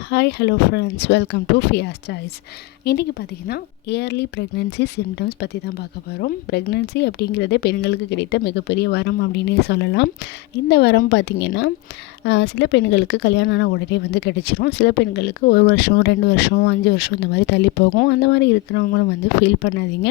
Hi hello friends, welcome to ஃபியாஸ் choice. இன்றைக்கி பார்த்திங்கன்னா இயர்லி ப்ரெக்னென்சி சிம்டம்ஸ் பற்றி தான் பார்க்க போகிறோம். ப்ரெக்னென்சி அப்படிங்கிறதே பெண்களுக்கு கிடைத்த மிகப்பெரிய வரம் அப்படின்னே சொல்லலாம். இந்த வரம் பார்த்திங்கன்னா சில பெண்களுக்கு கல்யாணம் ஆன உடனே கிடைச்சிரும். சில பெண்களுக்கு 1 வருஷம் 2 வருஷம் 5 வருஷம் இந்த மாதிரி தள்ளி போகும். அந்த மாதிரி இருக்கிறவங்களும் ஃபீல் பண்ணாதீங்க.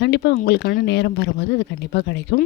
கண்டிப்பாக உங்களுக்கான நேரம் வரும்போது அது கண்டிப்பாக கிடைக்கும்.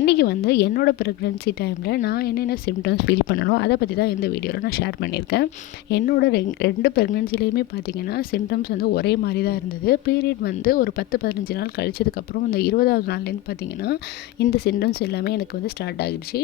இன்றைக்கி என்னோடய ப்ரெக்னென்சி டைமில் நான் என்னென்ன சிம்டம்ஸ் ஃபீல் பண்ணணும் அதை பற்றி தான் இந்த வீடியோவில் நான் ஷேர் பண்ணியிருக்கேன். என்னோட 2 ப்ரெக்னென்சிலையுமே பார்த்திங்கன்னா சிம்டம்ஸ் ஒரே மாதிரி தான் இருந்தது. பீரியட் ஒரு 10-15 நாள் கழிச்சதுக்கப்புறம் இந்த 20வது நாள்லேருந்து பார்த்திங்கன்னா இந்த சிம்டம்ஸ் எல்லாமே எனக்கு ஸ்டார்ட் ஆகிடுச்சு.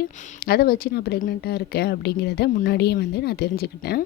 அதை வச்சு நான் ப்ரெக்னெண்ட்டாக இருக்கேன் அப்படிங்கிறத முன்னாடியே நான் தெரிஞ்சுக்கிட்டேன்.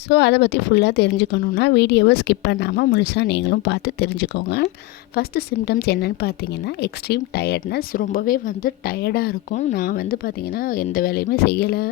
ஸோ அதை பற்றி ஃபுல்லாக தெரிஞ்சுக்கணுன்னா வீடியோவை ஸ்கிப் பண்ணாமல் முழுசாக நீங்களும் பார்த்து தெரிஞ்சுக்கோங்க. ஃபஸ்ட்டு சிம்டம்ஸ் என்னென்னு பார்த்தீங்கன்னா எக்ஸ்ட்ரீம் டயர்ட்னஸ். ரொம்பவே டயர்டாக இருக்கும். நான் பார்த்திங்கன்னா எந்த வேலையுமே செய்யலை,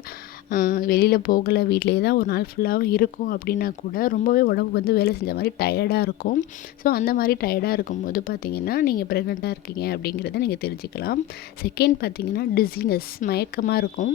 வெளியில் போகலை, வீட்டிலே தான் ஒரு நாள் ஃபுல்லாகவும் இருக்கும் அப்படின்னா கூட ரொம்பவே உடம்பு வேலை செஞ்ச மாதிரி டயர்டாக இருக்கும். ஸோ அந்த மாதிரி டயர்டாக இருக்கும்போது பார்த்திங்கன்னா நீங்கள் ப்ரெக்னெண்ட்டாக இருக்கீங்க அப்படிங்கிறத நீங்கள் தெரிஞ்சுக்கலாம். செகண்ட் பார்த்திங்கன்னா டிசினஸ், மயக்கமாக இருக்கும்.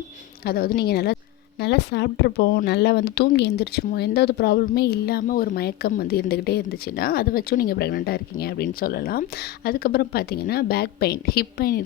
அதாவது நீங்கள் நல்லா சாப்பிட்ருப்போம், நல்லா தூங்கி எழுந்திரிச்சுமோ, எந்த ஒரு ப்ராப்ளமே இல்லாமல் ஒரு மயக்கம் இருந்துக்கிட்டே இருந்துச்சுன்னா அதை வச்சும் நீங்கள் ப்ரெக்னெண்ட்டாக இருக்கீங்க அப்படின்னு சொல்லலாம். அதுக்கப்புறம் பார்த்தீங்கன்னா back pain, hip pain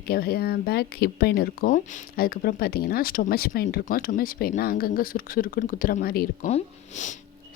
hip pain இருக்கும். அதுக்கப்புறம் பார்த்தீங்கன்னா ஸ்டொமச் பெயின் இருக்கும். ஸ்டொமச் பெயின்னா அங்கங்கே சுருக்குன்னு குத்துற மாதிரி இருக்கும்.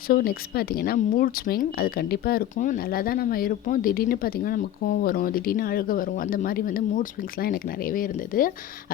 ஸோ நெக்ஸ்ட் பார்த்திங்கன்னா மூட் ஸ்விங், அது கண்டிப்பாக இருக்கும். நல்லா தான் நம்ம இருப்போம், திடீர்னு பார்த்திங்கன்னா நமக்கு கோவம் வரும், திடீர்னு அழுக வரும். அந்த மாதிரி மூட் ஸ்விங்ஸ்லாம் எனக்கு நிறையவே இருந்தது.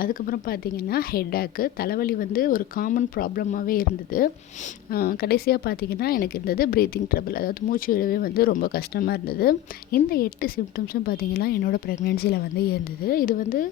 அதுக்கப்புறம் பார்த்திங்கன்னா ஹெட்டேக்கு, தலைவலி ஒரு காமன் ப்ராப்ளமாகவே இருந்தது. கடைசியாக பார்த்திங்கன்னா எனக்கு இருந்தது ப்ரீத்திங் ட்ரபிள், அதாவது மூச்சு விடவே ரொம்ப கஷ்டமாக இருந்தது. இந்த 8 சிம்டம்ஸும் பார்த்திங்கன்னா என்னோடய ப்ரெக்னென்சியில் இருந்தது. இது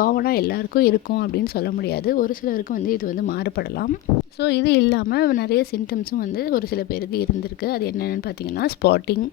காமனாக எல்லாருக்கும் இருக்கும் அப்படின்னு சொல்ல முடியாது. ஒரு சிலருக்கு இது மாறுபடலாம். ஸோ இது இல்லாமல் நிறைய சிம்டம்ஸும் ஒரு சில பேருக்கு இருந்திருக்கு. அது என்னென்னு பார்த்தீங்கன்னா ஸ்பாட்டிங்,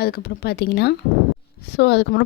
அதுக்கப்புறம்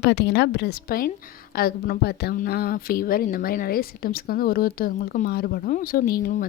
பார்த்தீங்கன்னா பிரெஸ்ட் பெயின், அதுக்கப்புறம் பார்த்தோம்னா ஃபீவர். இந்த மாதிரி நிறைய சிம்டம்ஸ்க்கு ஒருத்தவங்களுக்கும் மாறுபடும். ஸோ நீங்களும்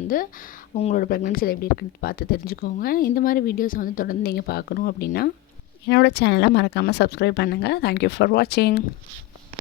உங்களோட ப்ரெக்னென்சியில் எப்படி இருக்குன்னு பார்த்து தெரிஞ்சுக்கோங்க. இந்த மாதிரி வீடியோஸ் தொடர்ந்து நீங்கள் பார்க்கணும் அப்படின்னா என்னோடய சேனலை மறக்காமல் சப்ஸ்கிரைப் பண்ணுங்கள். தேங்க்யூ ஃபார் வாட்சிங்.